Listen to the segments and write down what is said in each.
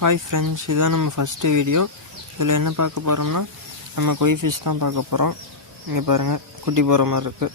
Hi friends, இதுதான் நம்ம first video. இதில் என்ன பார்க்க போகிறோம்னா நம்ம கொய் ஃபிஷ் தான் பார்க்க போகிறோம். இங்கே பாருங்கள், குட்டி போகிற மாதிரி இருக்குது.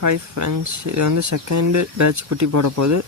ஹாய் ஃப்ரெண்ட்ஸ், இது வந்து செகண்டு பேட்ச் குட்டி போட போகுது.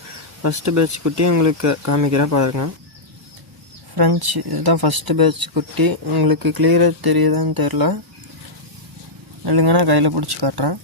ஃபஸ்ட்டு பேட்ச் குட்டி உங்களுக்கு காமிக்கிறேன் பாருங்கள். ஃப்ரெண்ட்ஸ், இதுதான் ஃபஸ்ட்டு பேட்ச் குட்டி. உங்களுக்கு கிளியராக தெரியுதான்னு தெரில, இல்லைங்க நான் கையில் பிடிச்சி காட்டுறேன்.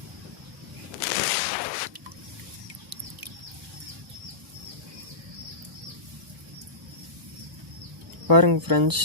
பாருங்கள் ஃப்ரெண்ட்ஸ்,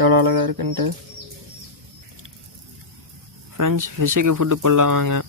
எவ்வளோ அழகாக இருக்குன்ட்டு. ஃப்ரெண்ட்ஸ், ஃபிஷ்ஷுக்கு ஃபுட்டு போடலாம் வாங்க.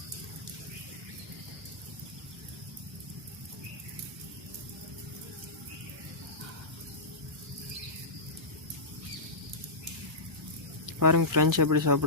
பாருங்கள் ஃப்ரெண்ட்ஸ், எப்படி சாப்பிடு.